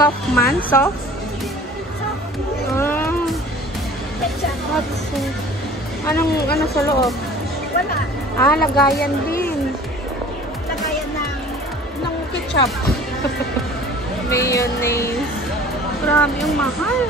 Soft man? Soft? Ah. Ano sa loob? Wala. Ah, lagayan din. Lagayan ng ketchup. Mayonnaise. Grabe, yung mahal.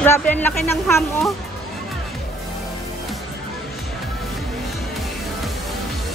Grabe, ang laki ng ham, oh.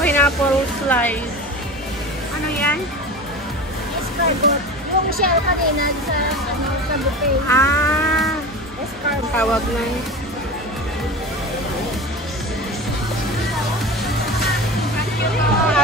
Pineapple slice. Ano yan? escargot. Yung shell kanina sa sa buffet. Ah, Escargot. tawag na.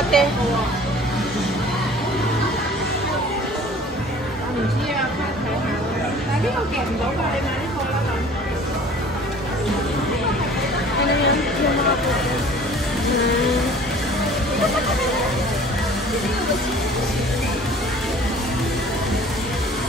Ate. Ano yan? Yung mga puto.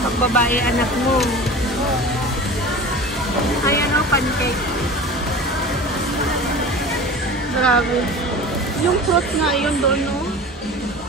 Pagbabae anak mo. Ayan o, pancake. Grabe. Yung fruit nga yun doon, no?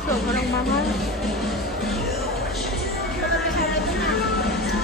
Sobrang mahal.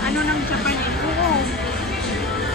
Ano ng Japan ito? Oo.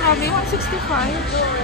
Grabe, 165.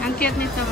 Ang cute nito,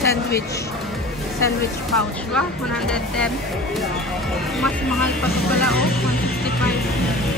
sandwich pouch ba? 110. Mas mahal pa ito pala, oh, 165.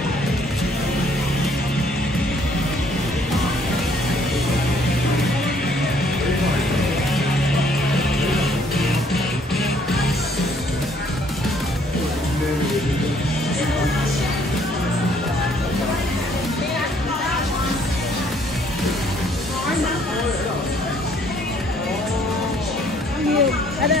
Ada.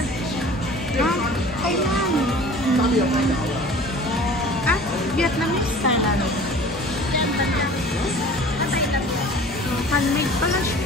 Thailand. Ah, Vietnamese Thailand. Handmade pala siya.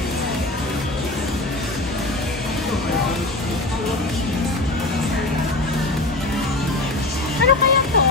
Ano kaya to?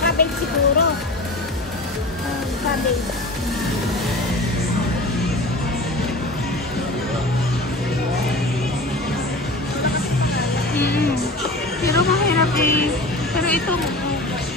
Cabbage siguro. Cabbage. Pero mahirap eh. Pero ito,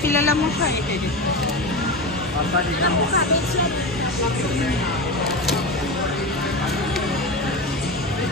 kilala mo siya eh.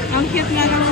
Ang cute nga lang,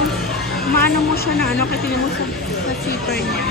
maano mo siya na ano, kasi mo sa zipper niya.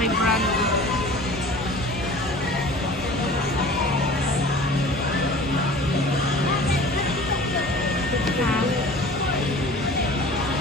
May brand.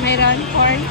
Mayroon corn.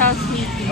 House meat. 165.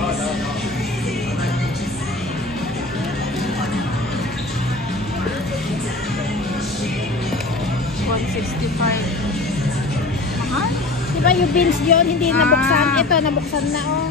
Mahal? Diba yung beans yun, hindi nabuksan. Ito, nabuksan na, oh.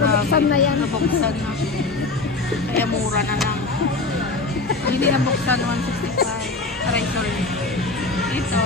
Nabuksan na yan. Nabuksan na. Kaya mura na lang. Hindi nabuksan, 165. Aray, sorry. Ito.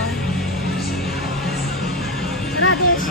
Radish.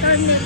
Turnip.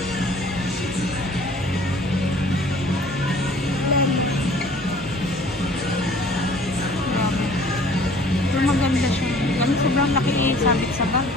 Pero maganda siya. Ano, sobrang laki sabit sa bag.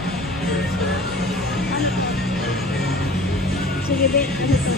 Sige, be. Ano to?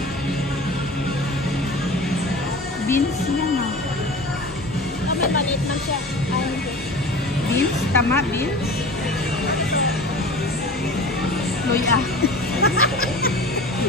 Beans yan, ah. May maliit man siya. Ay, hindi. Beans? Tama, beans? Luya.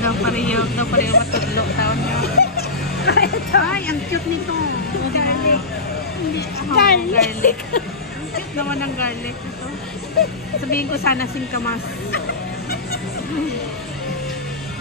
Daw pareho matudlo. Taon niyo. Ay, ang cute nito. Garlic. Hindi. Garlic. Ang cute naman ng garlic ito. Sabihin ko sana singkamas.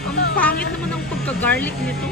Ang pangit naman ng pagka-garlic nito.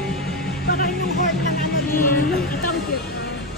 Parang yung horn ng ano dito. Ito ang cute.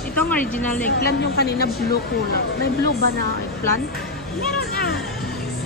Ito ang original eggplant. Yung kanina blue kulay. May blue ba na eggplant? Meron ah.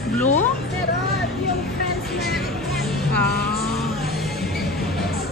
Blue? Pero yung friends na Ah.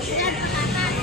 yan, patatas.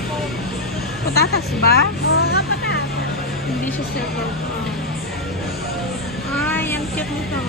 Patatas ba? Oo, patatas. Hindi siya circle. Ay, ang cute nito.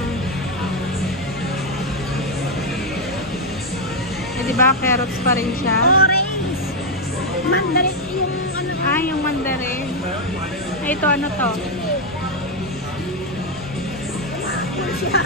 Eh, di ba? Carrots pa rin siya. Orange. Mandarin yung ano. Ah, yung mandarin. Ay, ito ano to? Siya.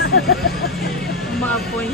Maapoy.